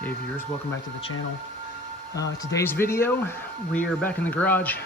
Hey viewers, welcome back to the channel. Today's video, we are back in the garage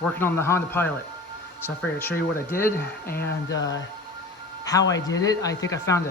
working on the Honda Pilot. So I figured I'd show you what I did and how I did it. I think I found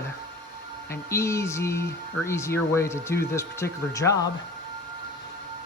an easier way to do this particular job.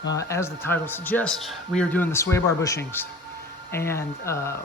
As the title suggests, we are doing the sway bar bushings. And I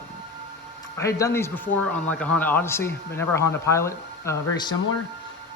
had done these before on like a Honda Odyssey, but never a Honda Pilot. Very similar,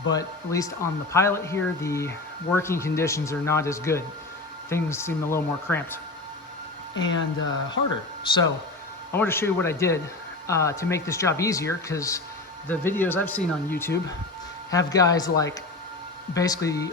but at least on the Pilot here, the working conditions are not as good. Things seem a little more cramped and harder. So I want to show you what I did to make this job easier, because the videos I've seen on YouTube have guys like basically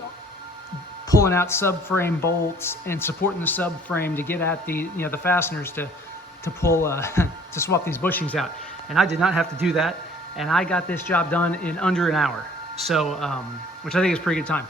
pulling out subframe bolts and supporting the subframe to get at the the fasteners to pull to swap these bushings out. And I did not have to do that, and I got this job done in under an hour. So which I think is pretty good time.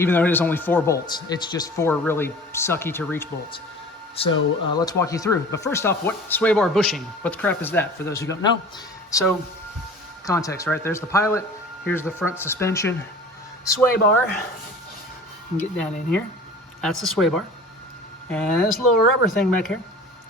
Even though it is only 4 bolts, it's just 4 really sucky to reach bolts. So let's walk you through. But first off, what sway bar bushing? What the crap is that, for those who don't know? So context, right? There's the Pilot. Here's the front suspension sway bar. You can get down in here. That's the sway bar. And this little rubber thing back here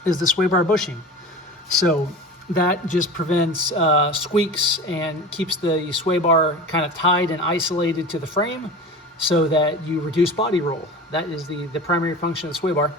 is the sway bar bushing. So that just prevents squeaks and keeps the sway bar kind of tied and isolated to the frame, so that you reduce body roll. That is the primary function of the sway bar.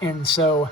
And so,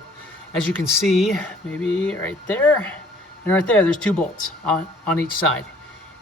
as you can see, maybe right there, and right there, there's 2 bolts on each side.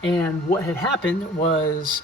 And what had happened was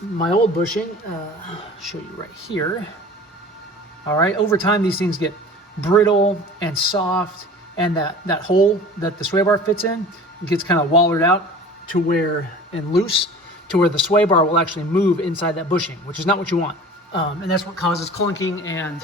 my old bushing, I'll show you right here. All right, over time, these things get brittle and soft, and that hole that the sway bar fits in gets kind of wallered out to where, and loose, to where the sway bar will actually move inside that bushing, which is not what you want. And that's what causes clunking and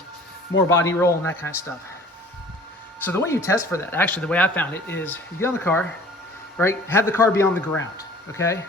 more body roll and that kind of stuff. So the way you test for that, actually the way I found it, is you get on the car, right? Have the car be on the ground, okay?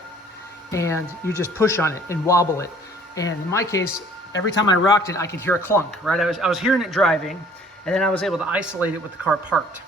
And you just push on it and wobble it. And in my case, every time I rocked it, I could hear a clunk, right? I was hearing it driving, and then I was able to isolate it with the car parked.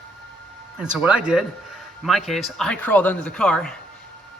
And so what I did, in my case, I crawled under the car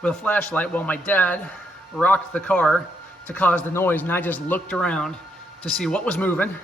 with a flashlight while my dad rocked the car to cause the noise, and I just looked around to see what was moving,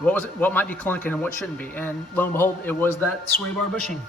what might be clunking and what shouldn't be. And lo and behold, it was that sway bar bushing.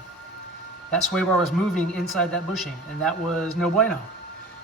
That sway bar was moving inside that bushing, and that was no bueno.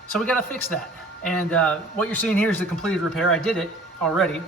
So we got to fix that. And what you're seeing here is the completed repair. I did it already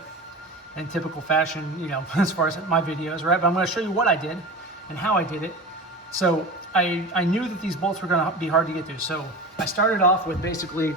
in typical fashion, as far as my videos, right? But I'm going to show you what I did and how I did it. So I knew that these bolts were going to be hard to get to. So I started off with basically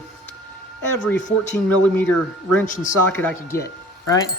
every 14 millimeter wrench and socket I could get, right?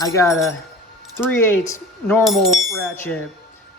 I got a 3/8 normal ratchet,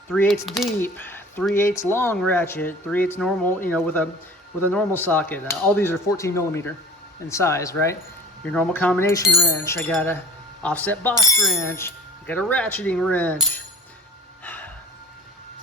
3/8 deep, 3/8 long ratchet, 3/8 normal, with a normal socket. All these are 14 millimeter in size, right? Your normal combination wrench. I got a offset box wrench. I got a ratcheting wrench.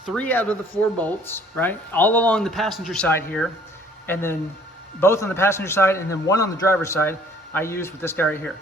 3 out of the 4 bolts, right? All along the passenger side here, and then both on the passenger side and then 1 on the driver's side, I used with this guy right here.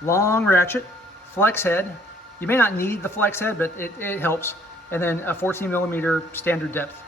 Long ratchet, flex head. You may not need the flex head, but it helps. And then a 14 millimeter standard depth,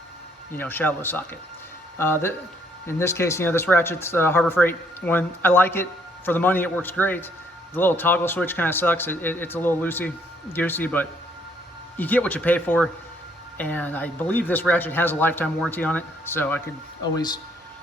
shallow socket. In this case, this ratchet's Harbor Freight one. I like it. For the money, it works great. The little toggle switch kind of sucks. It's a little loosey-goosey, but you get what you pay for. And I believe this ratchet has a lifetime warranty on it, so I could always,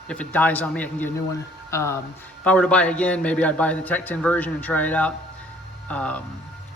if it dies on me, I can get a new one. If I were to buy it again, maybe I'd buy the Tech 10 version and try it out.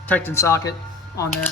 Tech 10 socket on there.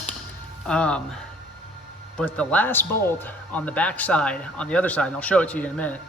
But the last bolt on the back side, on the other side, and I'll show it to you in a minute,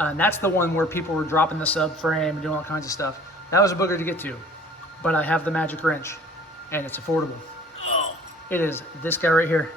and that's the one where people were dropping the subframe and doing all kinds of stuff. That was a booger to get to, but I have the magic wrench, and it's affordable. It is this guy right here.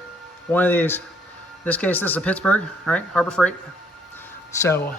One of these. In this case, this is a Pittsburgh, right? Harbor Freight. So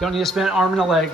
don't need to spend an arm and a leg.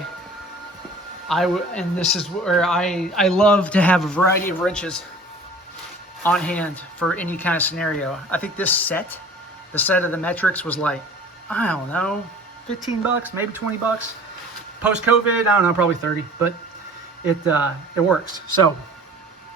And this is where I love to have a variety of wrenches on hand for any kind of scenario. I think this set, the set of the metrics, was like, I don't know, 15 bucks, maybe 20 bucks. Post-COVID, I don't know, probably 30, but it works. So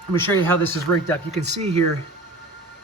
let me show you how this is rigged up. You can see here,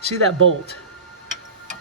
see that bolt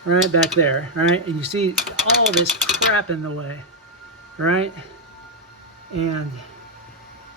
right back there, right? And you see all this crap in the way, right? And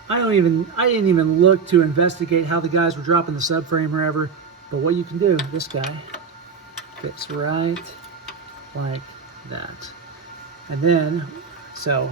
I didn't even look to investigate how the guys were dropping the subframe or ever. But what you can do, this guy fits right like that. And then, so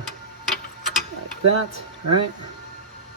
like that, right?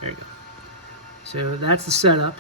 There you go. So that's the setup.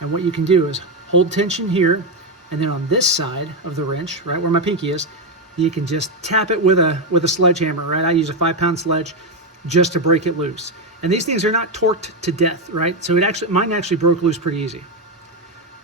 And what you can do is hold tension here, and then on this side of the wrench, right where my pinky is, you can just tap it with a sledgehammer, right? I use a 5-pound sledge just to break it loose. And these things are not torqued to death, right? So mine actually broke loose pretty easy.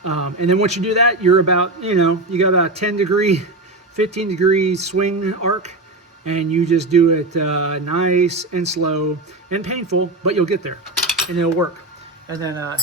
And then once you do that, you're about, you got about a 10-degree, 15-degree swing arc, and you just do it nice and slow and painful, but you'll get there and it'll work. And then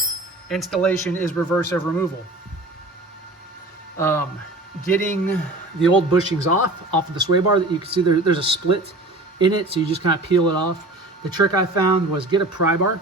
installation is reverse of removal. Getting the old bushings off of the sway bar, that you can see there's a split in it, so you just kind of peel it off. The trick I found was get a pry bar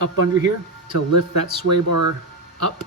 up under here to lift that sway bar up,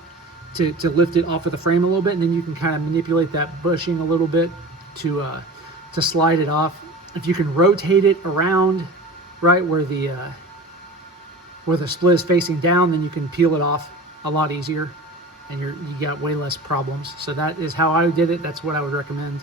to lift it off of the frame a little bit, and then you can kind of manipulate that bushing a little bit to slide it off. If you can rotate it around right where the split is facing down, then you can peel it off a lot easier, and you got way less problems. So that is how I did it. That's what I would recommend.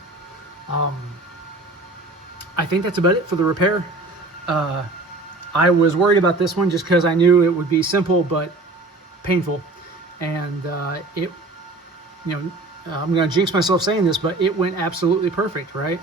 I think that's about it for the repair. I was worried about this one just because I knew it would be simple but painful, and I'm going to jinx myself saying this, but it went absolutely perfect, right?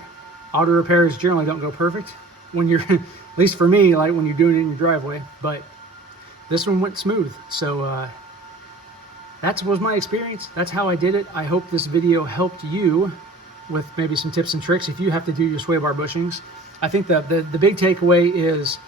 Auto repairs generally don't go perfect when you're, at least for me, like when you're doing it in your driveway, but this one went smooth. So that was my experience. That's how I did it. I hope this video helped you with maybe some tips and tricks if you have to do your sway bar bushings. I think the big takeaway is,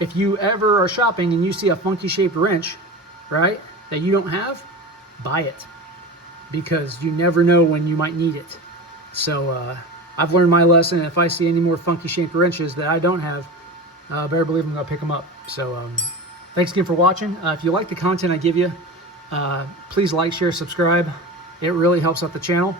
if you ever are shopping and you see a funky shaped wrench, right, that you don't have, buy it, because you never know when you might need it. So I've learned my lesson. If I see any more funky shaped wrenches that I don't have, better believe I'm gonna pick them up. So thanks again for watching. If you like the content I give you, please like, share, subscribe. It really helps out the channel,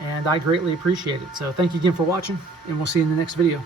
and I greatly appreciate it. So thank you again for watching, and we'll see you in the next video.